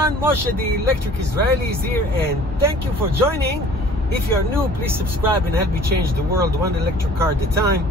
everyone, Moshe the Electric Israeli is here, and thank you for joining. If you're new, please subscribe and help me change the world one electric car at a time.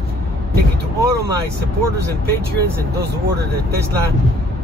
Thank you to all of my supporters and patrons and those who ordered a Tesla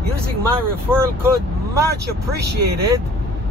using my referral code. Much appreciated.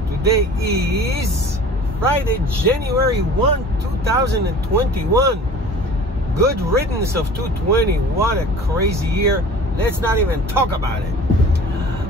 Today is Friday, January 1, 2021. Good riddance of 2020. What a crazy year. Let's not even talk about it.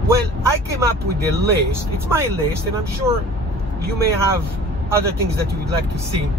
Well, I came up with a list. It's my list, and I'm sure you may have other things that you would like to see.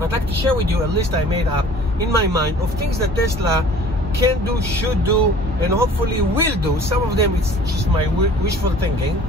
I'd like to share with you a list I made up in my mind of things that Tesla can do, should do, and hopefully will do. Some of them, it's just my wishful thinking.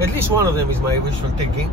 At least one of them is my wishful thinking.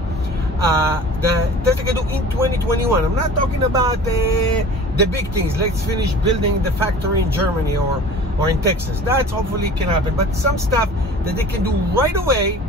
That Tesla can do in 2021. I'm not talking about the big things. Let's finish building the factory in Germany or in Texas. That hopefully can happen. But some stuff that they can do right away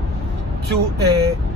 to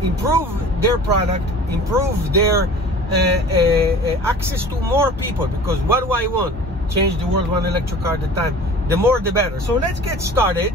improve their product, improve their access to more people. Because what do I want? Change the world one electric car at a time. The more, the better. So let's get started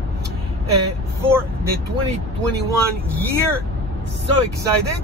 for the 2021 year. So excited.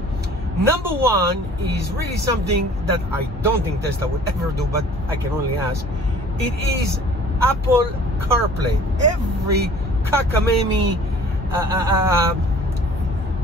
Number one is really something that I don't think Tesla would ever do, but I can only ask. It is Apple Carplay. Every cockamamie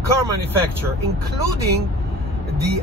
car manufacturer, including the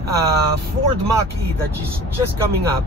Ford Mach-E that is just coming up,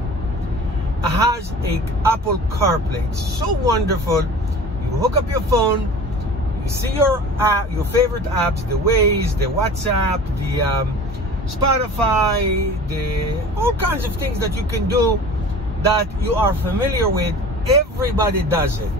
has a Apple Carplay. It's so wonderful. You hook up your phone, you see your favorite apps, the Waze, the WhatsApp, the Spotify, all kinds of things that you can do that you are familiar with. Everybody does it.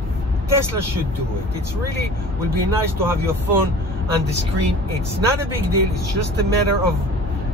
Tesla should do it. It's really will be nice to have your phone on the screen. It's not a big deal. It's just a matter of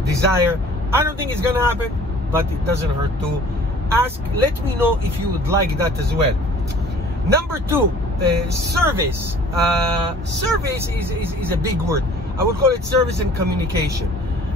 desire. I don't think it's gonna happen, but it doesn't hurt to ask. Let me know if you would like that as well. Number two, service. Service is a big word. I would call it service and communication.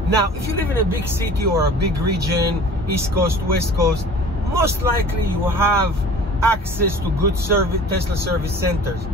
Now, if you live in a big city or a big region, East Coast, West Coast, most likely you have access to good Tesla service centers.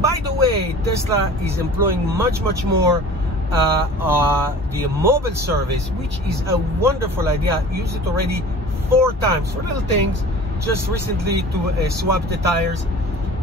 By the way, Tesla is employing much more the mobile service, which is a wonderful idea. I used it already 4 times for little things, just recently to swap the tires.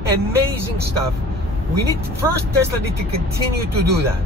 Amazing stuff. Tesla need to continue to do that.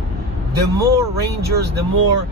The more Rangers, the more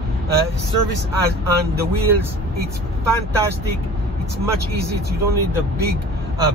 service on the wheels. It's fantastic. It's much easier. You don't need the big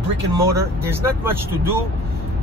brick and mortar. There's not much to do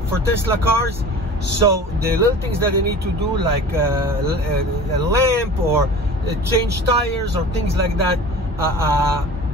for Tesla cars. So the little things that they need to do, like a lamp or change tires or things like that,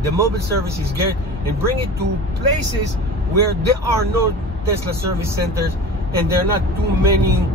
the mobile service is great, and bring it to places where there are no Tesla service centers and there are not too many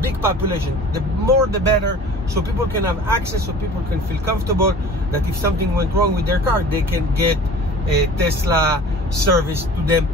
big population. The more the better, so people can have access, so people can feel comfortable that if something went wrong with their car, they can get a Tesla service to them.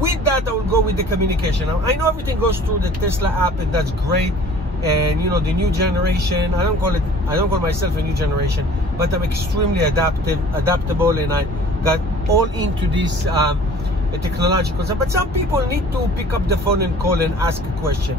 With that, I will go with the communication. Now, I know everything goes through the Tesla app, and that's great. And the new generation, I don't call myself a new generation, but I'm extremely adaptable, and I got all into this technological stuff. But some people need to pick up the phone and call and ask a question.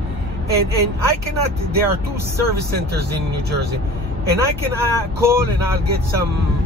And I cannot. There are 2 service centers in New Jersey, and I can call and I'll get some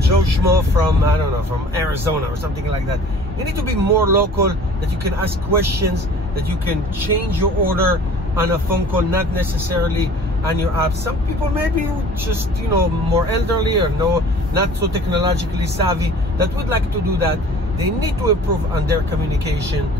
Joe Schmo from, I don't know, from Arizona or something like that. You need to be more local, that you can ask questions, that you can change your order on a phone call, not necessarily on your app. Some people maybe just more elderly or not so technologically savvy that would like to do that. They need to improve on their communication.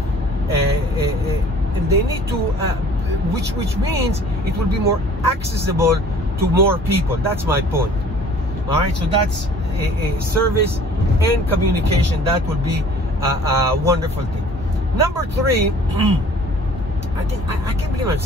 And they need to, which means it will be more accessible to more people. That's my point. All right, so that's a service and communication. That would be a wonderful thing. Number 3, I think I can't believe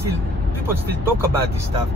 people still talk about this stuff,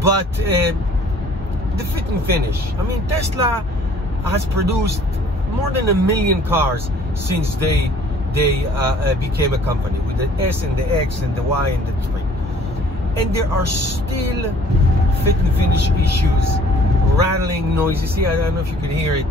but the fit and finish. I mean, Tesla has produced more than 1 million cars since they became a company, with the S and the X and the Y and the 3, and there are still fit and finish issues, rattling noises. I don't know if you can hear it.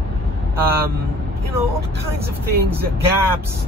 All kinds of things, gaps,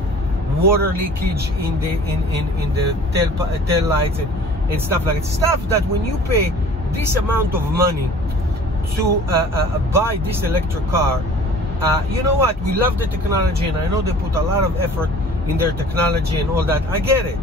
water leakage in the tail lights and stuff like that. Stuff that when you pay this amount of money to buy this electric car, you know what? We love the technology, and I know they put a lot of effort in their technology and all that. I get it.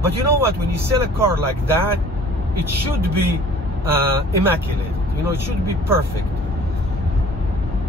But you know what? When you sell a car like that, it should be immaculate. You know, it should be perfect.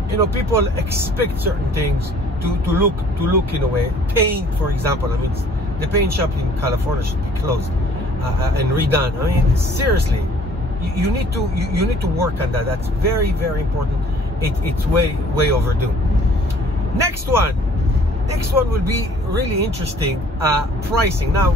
You know, people expect certain things to look in a way. Paint, for example. I mean, the paint shop in California should be closed and redone. I mean, seriously, you need to work on that. That's very, very important. It's way overdue. Next one will be really interesting. Pricing. Now,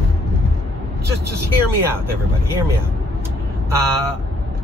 just hear me out, everybody. Hear me out.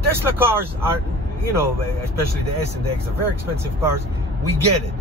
Tesla cars are, you know, especially the S and the X, are very expensive cars. We get it.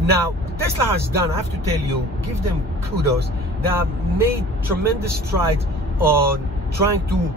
Now, Tesla has done, I have to tell you, give them kudos. They have made tremendous strides on trying to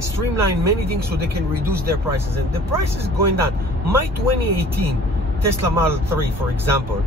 streamline many things so they can reduce their prices. And the price is going down. My 2018 Tesla Model 3, for example,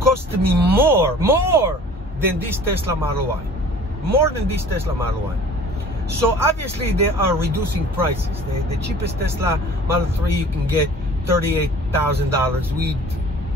cost me more than this Tesla Model Y. More than this Tesla Model Y. So obviously they are reducing prices. The cheapest Tesla Model 3 you can get $38,000 with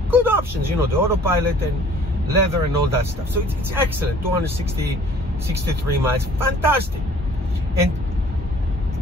good options, you know, the Autopilot and leather and all that stuff. So it's excellent. 263 miles, fantastic. And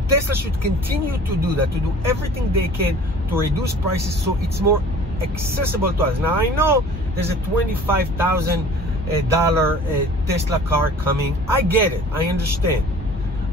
Tesla should continue to do that, to do everything they can to reduce prices so it's more accessible to us. Now I know there's a $25,000 Tesla car coming. I get it. I understand.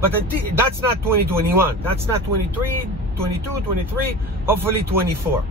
But that's not 2021. That's not 23, 22, 23, hopefully 24.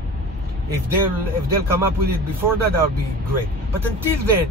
If they'll come up with it before that, that would be great. But until then,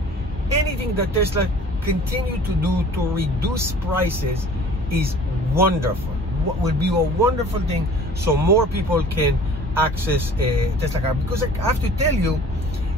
anything that Tesla continue to do to reduce prices is wonderful. What will be a wonderful thing so more people can access a Tesla car. Because I have to tell you,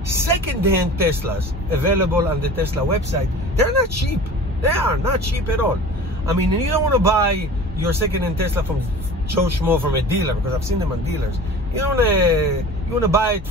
second-hand Teslas available on the Tesla website, they're not cheap. They are not cheap at all. I mean, you don't want to buy your second-hand Tesla from Joe Schmo, from a dealer, because I've seen them on dealers. You want to buy it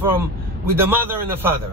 with a mother and a father,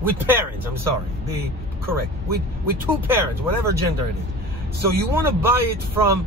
with parents. I'm sorry, be correct. With two parents, whatever gender it is. So you want to buy it from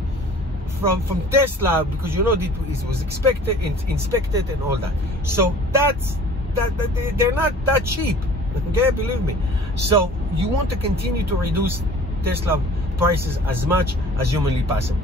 Tesla because you know it was inspected and all that. So they're not that cheap. Okay, believe me. So you want to continue to reduce Tesla prices as much as humanly possible.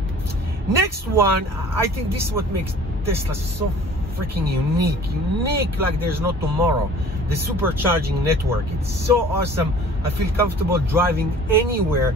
Next one, I think this is what makes Tesla so freaking unique like there's no tomorrow. The supercharging network. It's so awesome. I feel comfortable driving anywhere,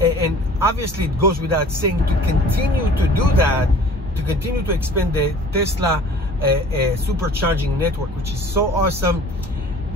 and obviously it goes without saying, to continue to do that, to continue to expand the Tesla supercharging network, which is so awesome.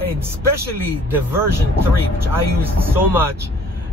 And especially the version 3, which I use so much.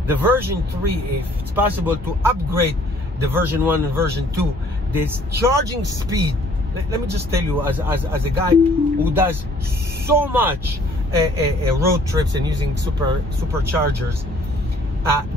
The version 3, if it's possible to upgrade the version 1 and version 2, this charging speed, let me just tell you, as a guy who does so much road trips and using superchargers,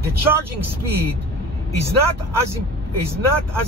the charging speed is not as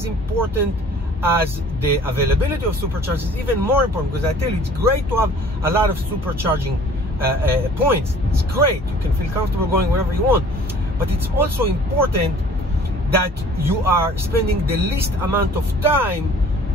important as the availability of superchargers. Is even more important, because I tell you, it's great to have a lot of supercharging points. It's great. You can feel comfortable going wherever you want. But it's also important that you are spending the least amount of time,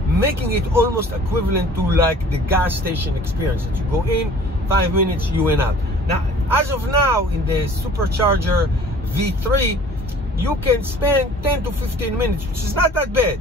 making it almost equivalent to like the gas station experience. That you go in, 5 minutes, you went out. Now, as of now, in the supercharger V3, you can spend 10 to 15 minutes, which is not that bad.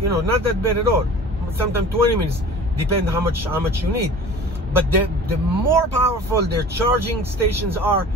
You know, not that bad at all. Sometimes 20 minutes, depends how much you need. But the more powerful their charging stations are,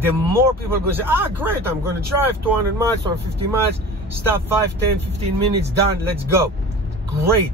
the more people are going to say, ah, great, I'm going to drive 200 miles, 250 miles, stop 5, 10, 15 minutes, done, let's go. Great.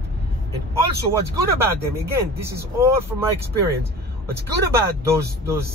And also, what's good about them, again, this is all from my experience, what's good about those very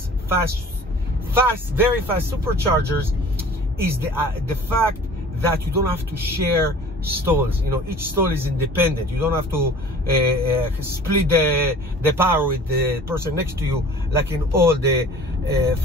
fast superchargers is the fact that you don't have to share stalls. You know, each stall is independent. You don't have to split the power with the person next to you like in all the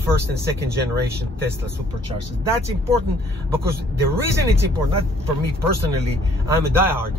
first and second generation Tesla superchargers. That's important, because the reason it's important, not for me personally, I'm a diehard,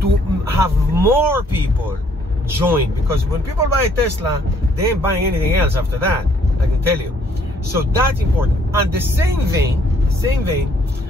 to have more people join, because when people buy a Tesla, they ain't buying anything else after that, I can tell you. So that's important. On the same vein,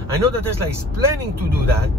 I know that Tesla is planning to do that.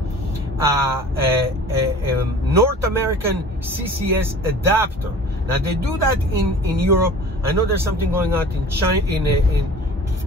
North American CCS Adapter. Now they do that in Europe. I know there's something going on in China, in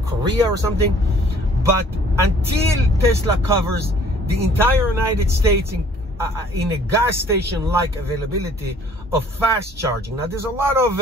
Korea or something. But until Tesla covers the entire United States in a gas station-like availability of fast charging. Now there's a lot of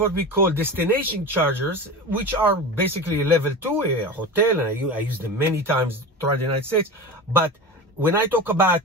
what we call destination chargers, which are basically a level 2, a hotel, and I use them many times throughout the United States. But when I talk about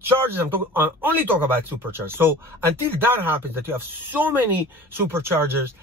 chargers, I only talk about superchargers. So until that happens, that you have so many superchargers,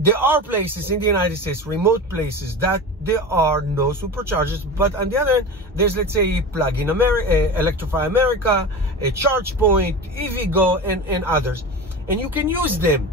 there are places in the United States, remote places, that there are no superchargers. But on the other hand, there's, let's say, Plug-in America, Electrify America, a ChargePoint, EVgo, and others. And you can use them,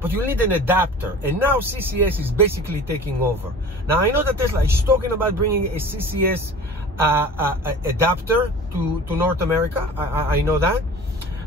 but you need an adapter. And now CCS is basically taking over. Now, I know that Tesla is talking about bringing a CCS adapter to North America. I know that.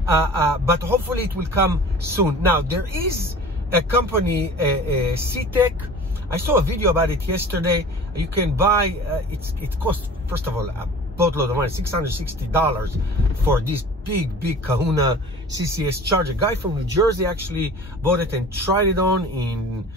But hopefully it will come soon. Now, there is a company, CTEC. I saw a video about it yesterday. You can buy, it costs, first of all, a boatload of money, $660 for this big Kahuna CCS charger. A guy from New Jersey actually bought it and tried it on in,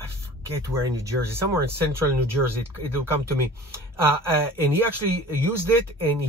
I forget where in New Jersey, somewhere in central New Jersey. It'll come to me. And he actually used it, and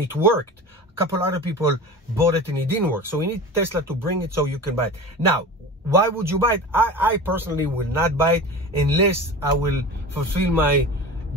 it worked. A couple other people bought it and it didn't work. So we need Tesla to bring it so you can buy it. Now, why would you buy it? I personally will not buy it unless I will fulfill my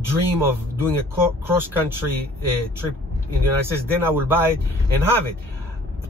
dream of doing a cross-country trip in the United States. Then I will buy it and have it.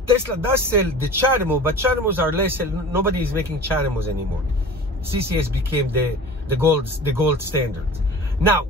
Tesla does sell the CHAdeMO, but CHAdeMOs are less. Nobody is making CHAdeMOs anymore. CCS became the gold standard. Now,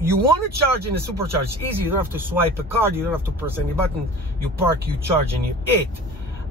you want to charge in a supercharger. It's easy. You don't have to swipe a card. You don't have to press any button. You park, you charge, and you eat.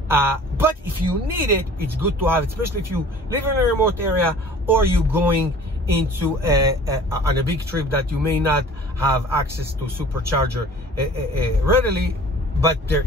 But if you need it, it's good to have it, especially if you live in a remote area or you're going into on a big trip that you may not have access to supercharger readily. But there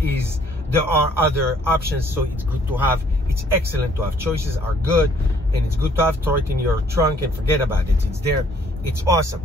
are other options, so it's good to have. It's excellent to have. Choices are good, and it's good to have. Throw it in your trunk and forget about it. It's there. It's awesome.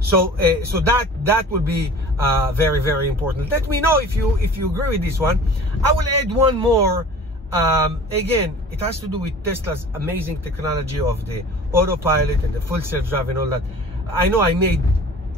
So that would be very, very important. Let me know if you agree with this one. I will add one more. Again, it has to do with Tesla's amazing technology of the autopilot and the full self-drive and all that. I know I made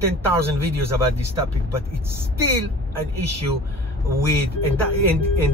10,000 videos about this topic, but it's still an issue with, and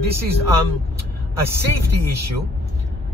this is a safety issue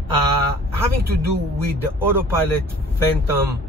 having to do with the autopilot phantom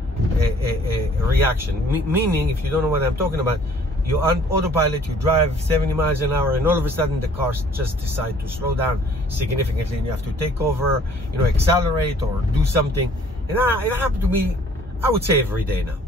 reaction. Meaning, if you don't know what I'm talking about, you're on autopilot, you drive 70 miles an hour, and all of a sudden the car just decides to slow down significantly, and you have to take over, accelerate or do something. And it happened to me, I would say, every day now.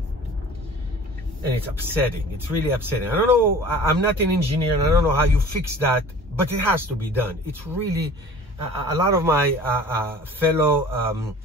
And it's upsetting. It's really upsetting. I don't know, I'm not an engineer, and I don't know how you fix that, but it has to be done. It's really, a lot of my fellow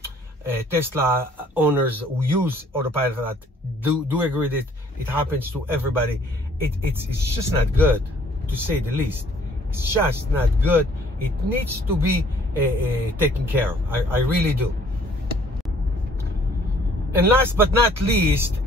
Tesla owners who use autopilot for that do agree that it happens to everybody. It's just not good, to say the least. It's just not good. It needs to be taken care of. I really do. And last but not least,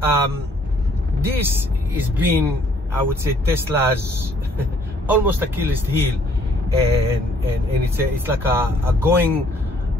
this has been, I would say, Tesla's almost Achilles heel, and it's like a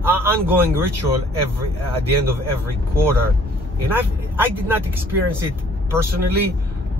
ongoing ritual at the end of every quarter. And I did not experience it personally,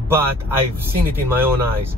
but I've seen it in my own eyes,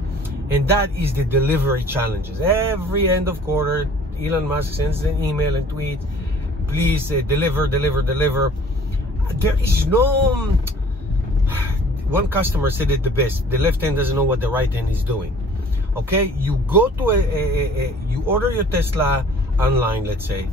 and that is the delivery challenges. Every end of quarter, Elon Musk sends an email and tweets, please deliver. There is no, one customer said it the best, the left hand doesn't know what the right hand is doing. Okay, you go to you order your Tesla online, let's say,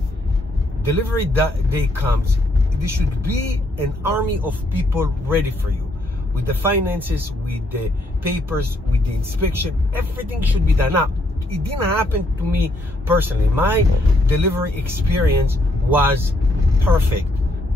delivery day comes, there should be an army of people ready for you, with the finances, with the papers, with the inspection. Everything should be done. Now, it didn't happen to me personally. My delivery experience was perfect.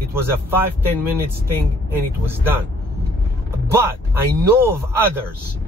It was a 5-10 minutes thing, and it was done. But I know of others,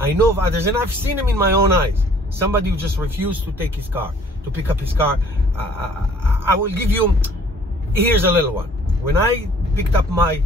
and I've seen them in my own eyes, Somebody who just refused to take his car, to pick up his car. I will give you, here's a little one. When I picked up my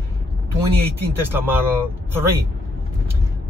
2018 Tesla Model 3,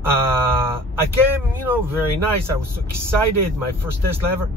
I came, you know, very nice. I was so excited, my first Tesla ever.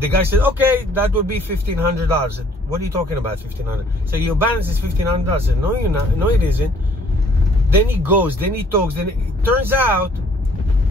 The guy said, okay, that would be $1,500. I said, what are you talking about, $1,500? So your balance is $1,500. I said, no, you're not. No, it isn't. Then he goes, then he talks. Then it turns out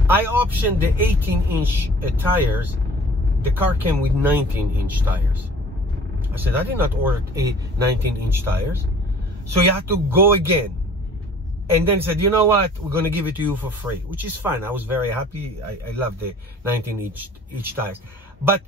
I optioned the 18-inch tires. The car came with 19-inch tires. I said, I did not order 19-inch tires. So you have to go again. And then he said, you know what? We're going to give it to you for free, which is fine. I was very happy. I love the 19-inch tires. But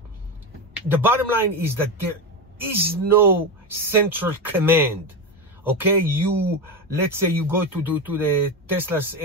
the bottom line is that there is no central command. Okay, let's say you go to the Tesla's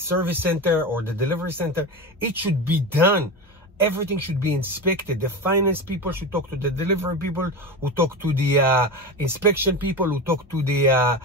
service center or the delivery center. It should be done. Everything should be inspected. The finance people should talk to the delivery people, who talk to the inspection people, who talk to the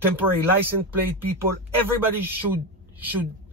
temporary license plate people. Everybody should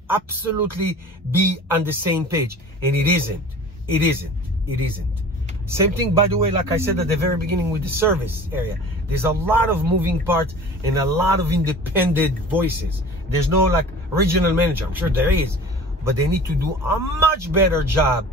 absolutely be on the same page, and it isn't. It isn't. Same thing, by the way, like I said at the very beginning with the service area. There's a lot of moving parts and a lot of independent voices. There's no like regional manager. I'm sure there is, but they need to do a much better job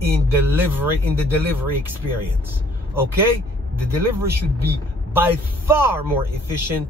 in the delivery experience. Okay, the delivery should be by far more efficient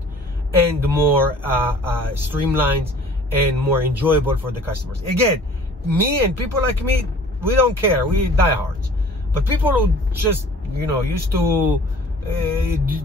and more streamlined and more enjoyable for the customers. Again, me and people like me, we don't care. We diehards. But people who just, you know, used to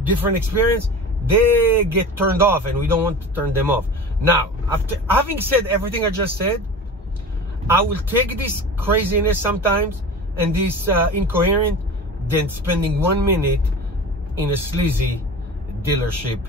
different experience, they get turned off, and we don't want to turn them off. Now, after having said everything I just said, I will take this craziness sometimes and this incoherent, than spending 1 minute in a sleazy dealership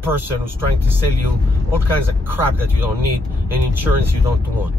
person who's trying to sell you all kinds of crap that you don't need and insurance you don't want.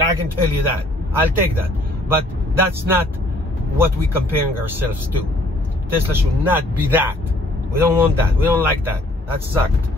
I can tell you that. I'll take that. But that's not what we're comparing ourselves to. Tesla should not be that. We don't want that. We don't like that. That sucked.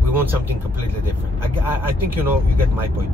We want something completely different. I think you get my point.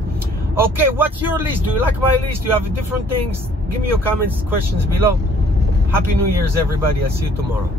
Okay, what's your list? Do you like my list? Do you have different things? Give me your comments, questions below. Happy New Year's, everybody. I'll see you tomorrow.